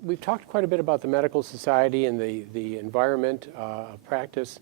we've talked quite a bit about the medical society and the environment of practice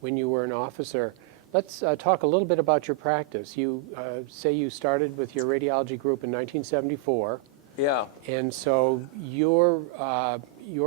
when you were an officer. Let's talk a little bit about your practice. You say you started with your radiology group in 1974. Yeah. And so your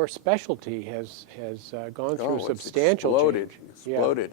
specialty has gone through substantial exploded, change. exploded.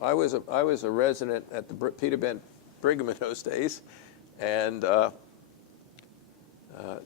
Yeah. I was a resident at the Peter Ben Brigham in those days, and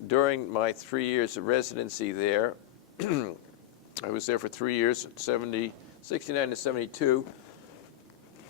during my 3 years of residency there, I was there for 3 years, 69 to 72,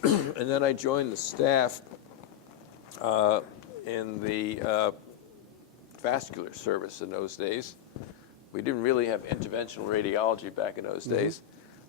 and then I joined the staff in the vascular service in those days. We didn't really have interventional radiology back in those days.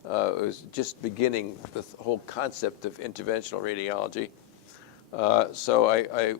It was just beginning the whole concept of interventional radiology. So I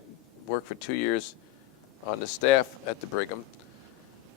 worked for 2 years on the staff at the Brigham.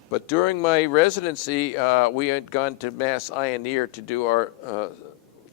But during my residency, we had gone to Mass Eye and Ear to do our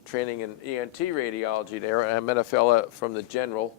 training in ENT radiology there. And I met a fella from the General,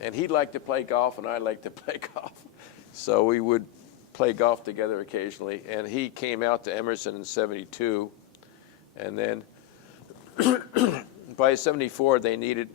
and he liked to play golf, and I liked to play golf. So we would play golf together occasionally. And he came out to Emerson in 72. And then by 74, they needed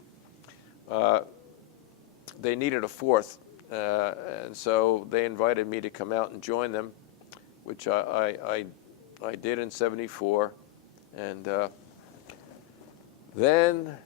a fourth. And so they invited me to come out and join them, which I did in 74. And then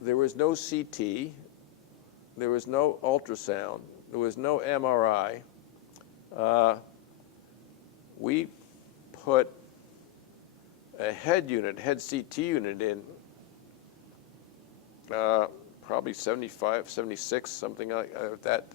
there was no CT, there was no ultrasound, there was no MRI. We put a head CT unit in probably 75, 76, something like that.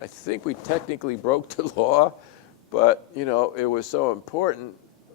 I think we technically broke the law, but you know, it was so important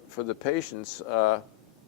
for the patients to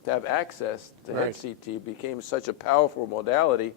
have access to head CT. It became such a powerful modality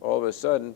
all of a sudden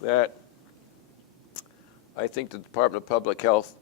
that I think the Department of Public Health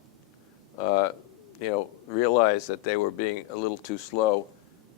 realized that they were being a little too slow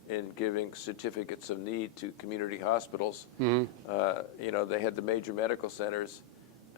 in giving certificates of need to community hospitals. Mm-hmm. They had the major medical centers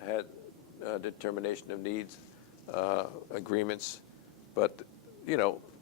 had determination of needs agreements, but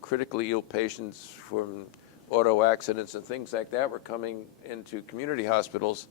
critically ill patients from auto accidents and things like that were coming into community hospitals,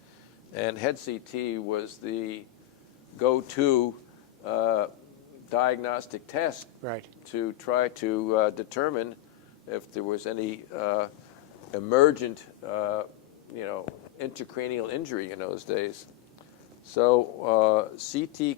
and head CT was the go-to diagnostic test to try to determine if there was any emergent, intracranial injury in those days. So CT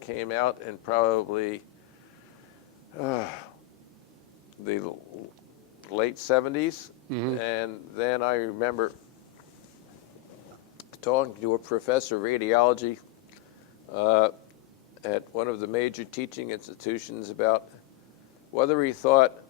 came out in probably the late 70s, mm-hmm. and then I remember talking to a professor of radiology at one of the major teaching institutions about whether he thought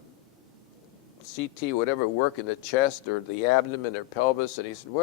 CT would ever work in the chest or the abdomen or pelvis, and he said, in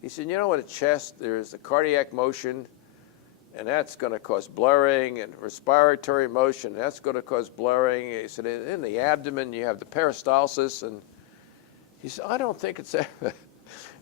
the chest there's the cardiac motion, and that's going to cause blurring, and respiratory motion, that's going to cause blurring. He said, in the abdomen you have the peristalsis, and he said, I don't think it's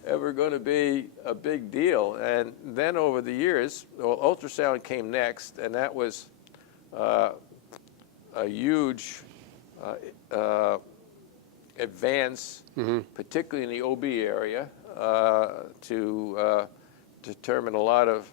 ever going to be a big deal. And then over the years, ultrasound came next, and that was a huge advance, mm-hmm. particularly in the OB area, to determine a lot of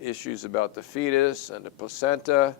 issues about the fetus and the placenta,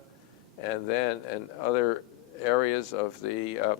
and then in other areas of the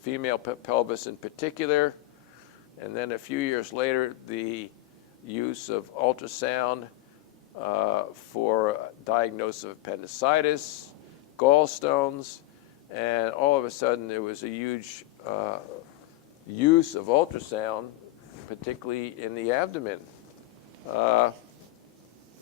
female pelvis in particular. And then a few years later, the use of ultrasound for diagnosis of appendicitis, gallstones, and all of a sudden there was a huge use of ultrasound, particularly in the abdomen.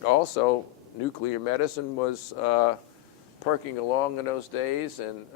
Also, nuclear medicine was perking along in those days, and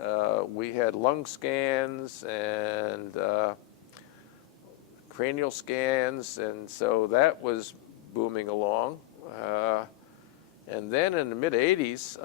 we had lung scans and cranial scans, and so that was booming along. And then in the mid-'80s,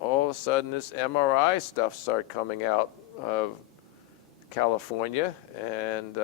all of a sudden this MRI stuff started coming out of California, and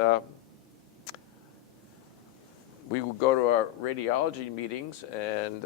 we would go to our radiology meetings, and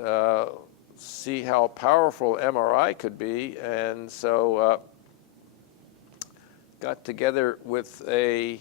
see how powerful MRI could be, and so got together with a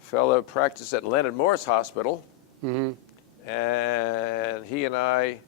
fellow practiced at Leonard Morris Hospital, and he and I,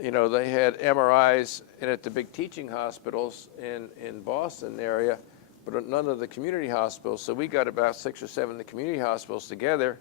they had MRIs in at the big teaching hospitals in Boston area, but none of the community hospitals. So we got about 6 or 7 of the community hospitals together,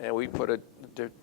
and we put a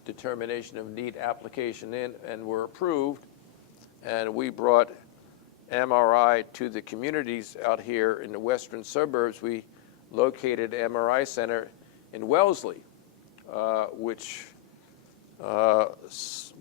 determination of need application in, and were approved. And we brought MRI to the communities out here in the western suburbs. We located an MRI center in Wellesley, which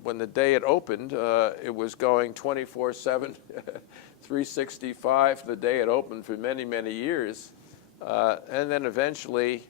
when the day it opened, it was going 24/7, 365 the day it opened for many, many years. And then eventually,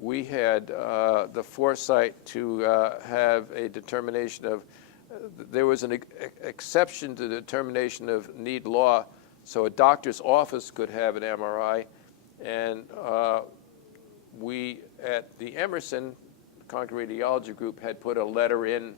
we had the foresight to have a determination of, there was an exception to the determination of need law, so a doctor's office could have an MRI. And we, at the Emerson Concord Radiology Group, had put a letter in.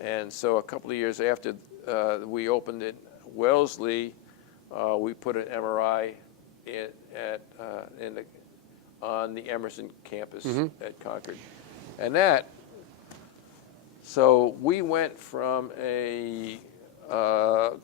And so a couple of years after we opened in Wellesley, we put an MRI on the Emerson campus at Concord. And so we went from a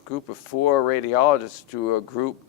group of 4 radiologists to a group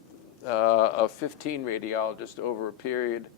of 15 radiologists over a period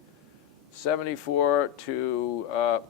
74 to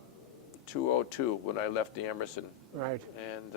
2002 when I left the Emerson. Right. And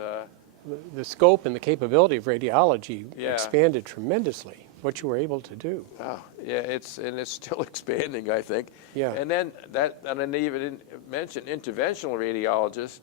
The scope and the capability of radiology Yeah. expanded tremendously, what you were able to do. oh, yeah, it's still expanding, I think. Yeah. And then and I even didn't mention interventional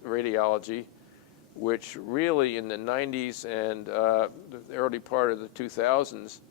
radiology, which really in the 90s and the early part of the 2000s,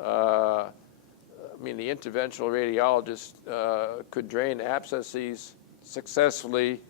I mean, the interventional radiologist could drain abscesses successfully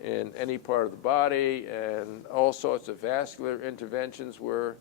in any part of the body, and all sorts of vascular interventions were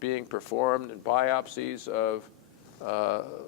being performed, and biopsies of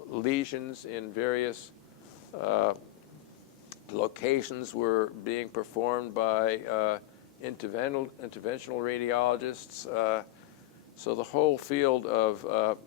lesions in various locations were being performed by interventional radiologists. So the whole field of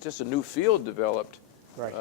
just a new field developed Right.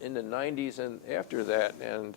in the 90s and after that, and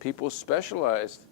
people specialized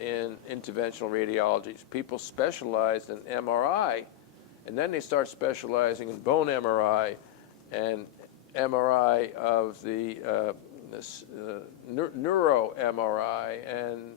in interventional radiology. People specialized in MRI, and then they start specializing in bone MRI and MRI of the neuro MRI, and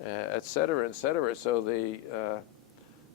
et cetera, et cetera. So the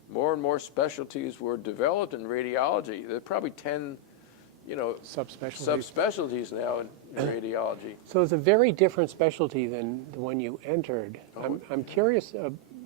more and more specialties were developed in radiology. There are probably 10 subspecialties now in radiology. So it's a very different specialty than the one you entered. I'm curious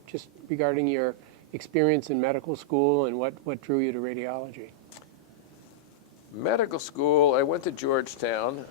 just regarding your experience in medical school and what drew you to radiology. Medical school, I went to Georgetown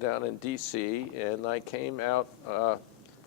down in D.C., and I came out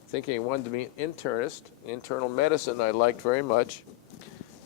thinking I wanted to be an internist. Internal medicine I liked very much.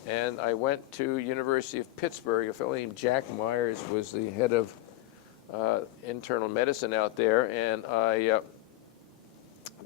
And I went to University of Pittsburgh. A fellow named Jack Myers was the head of internal medicine out there, and I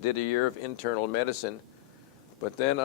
did a year of internal medicine. But then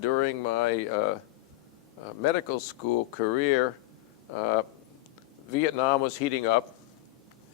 during my medical school career, Vietnam was heating up,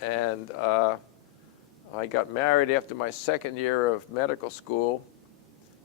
and I got married after my second year of medical school,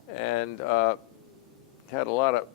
and had a lot of,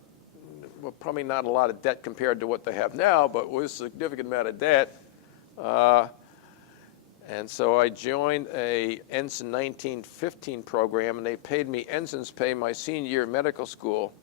well, probably not a lot of debt compared to what they have now, but was a significant amount of debt. And so I joined a Ensign 1915 program, and they paid me ensign's pay my senior year of medical school.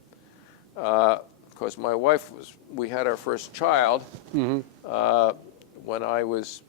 Because my wife we had our first child when I was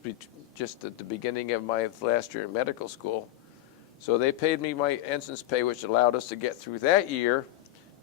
just at the beginning of my last year in medical school. So they paid me my ensign's pay, which allowed us to get through that year.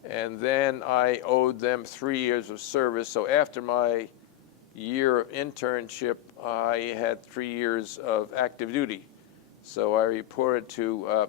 And then I owed them 3 years of service. So after my year of internship, I had 3 years of active duty. So I reported to,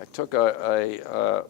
I took a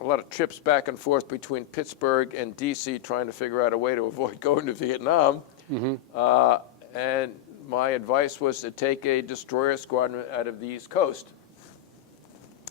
lot of trips back and forth between Pittsburgh and D.C. trying to figure out a way to avoid going to Vietnam. And my advice was to take a destroyer squadron out of the East Coast.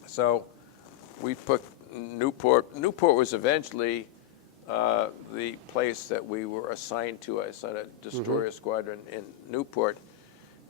So we put Newport. Newport was eventually the place that we were assigned to. I assigned a destroyer squadron in Newport.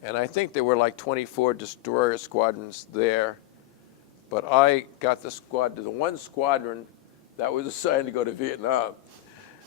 And I think there were like 24 destroyer squadrons there. But I got the one squadron that was assigned to go to Vietnam.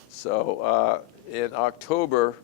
So in October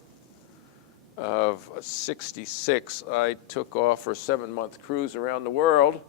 of '66, I took off for a 7-month cruise around the world,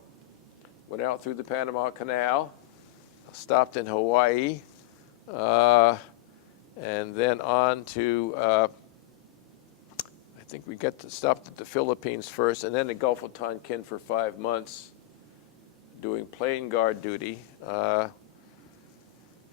went out through the Panama Canal, stopped in Hawaii, and then on to, I think we stopped at the Philippines first, and then the Gulf of Tonkin for 5 months, doing plane guard duty.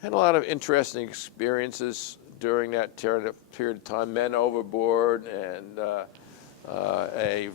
Had a lot of interesting experiences during that period of time. Men overboard and a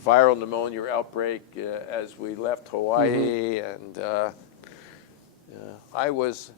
viral pneumonia outbreak as we left Hawaii. And I was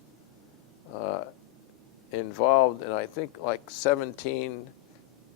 involved in, I think, like 17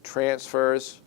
transfers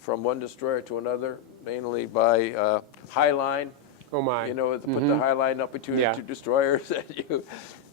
from one destroyer to another, mainly by highline. Oh my! You know, to put the highline up between the two destroyers, and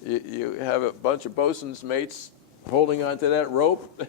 you have a bunch of bosun's mates holding onto that rope.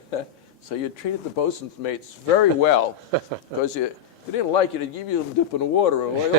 So you treated the bosun's mates very well, because if they didn't like you, they'd give you a dip in the water on the way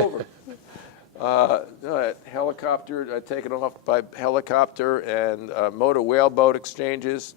over. Helicopter, I'd taken off by helicopter and motor whaleboat exchanges.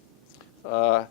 It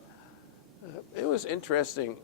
was interesting.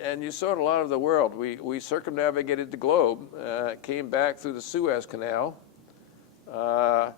And you saw it a lot of the world. We circumnavigated the globe, came back through the Suez Canal. I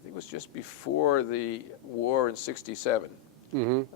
think it was just before the war in '67. And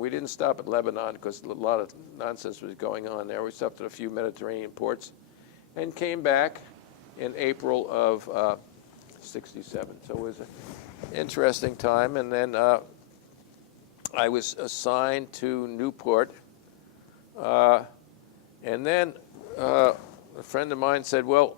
we didn't stop at Lebanon because a lot of nonsense was going on there. We stopped at a few Mediterranean ports and came back in April of '67. So it was an interesting time. And then I was assigned to Newport. And then a friend of mine said, well,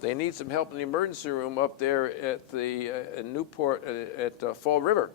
they need some help in the emergency room up there at the in Newport at Fall River.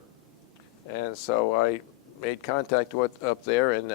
And so I made contact up there, and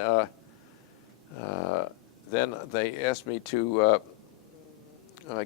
then they asked me to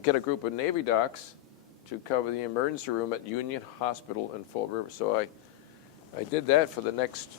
get a group of Navy docs to cover the emergency room at Union Hospital in Fall River. So I did that for the next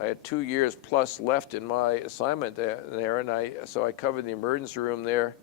I had 2 years plus left in my assignment there, and so I covered the emergency room there,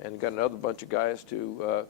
and got another bunch of guys to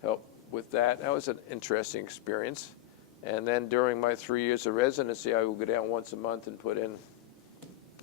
help with that. That was an interesting experience. And then during my 3 years of residency, I would go down once a month and put in,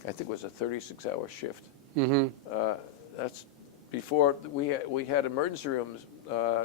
I think it was a 36-hour shift. That's before we had emergency rooms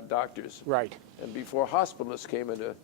doctors, Right. and before hospitalists came into.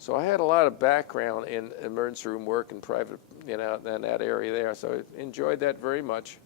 So I had a lot of background in emergency room work and private, in that area there. So I enjoyed that very much.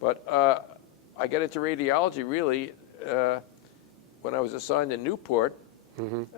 But I got into radiology really when I was assigned to Newport.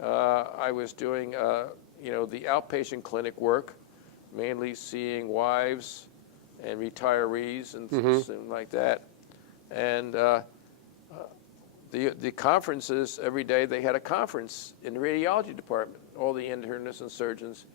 I was doing, the outpatient clinic work, mainly seeing wives and retirees and things like that. And the conferences, every day they had a conference in the radiology department, all the internists and surgeons.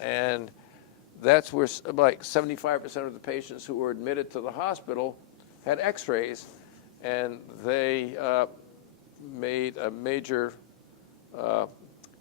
And that's where like 75% of the patients who were admitted to the hospital had x-rays, and they made a major,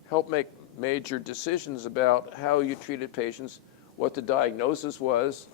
helped make major decisions about how you treated patients, what the diagnosis was,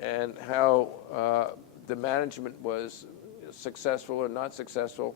and how the management was successful or not successful.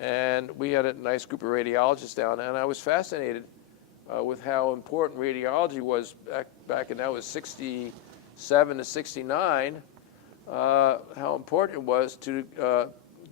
And we had a nice group of radiologists down, and I was fascinated with how important radiology was back in, that was 67 to 69, how important it was to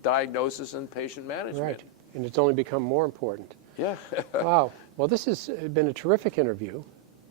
diagnosis and patient management. Right, and it's only become more important. Yeah. Wow. Well, this has been a terrific interview,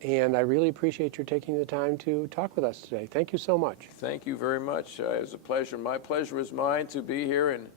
and I really appreciate your taking the time to talk with us today. Thank you so much. Thank you very much. It was a pleasure. My pleasure was mine to be here and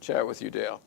chat with you, Dale.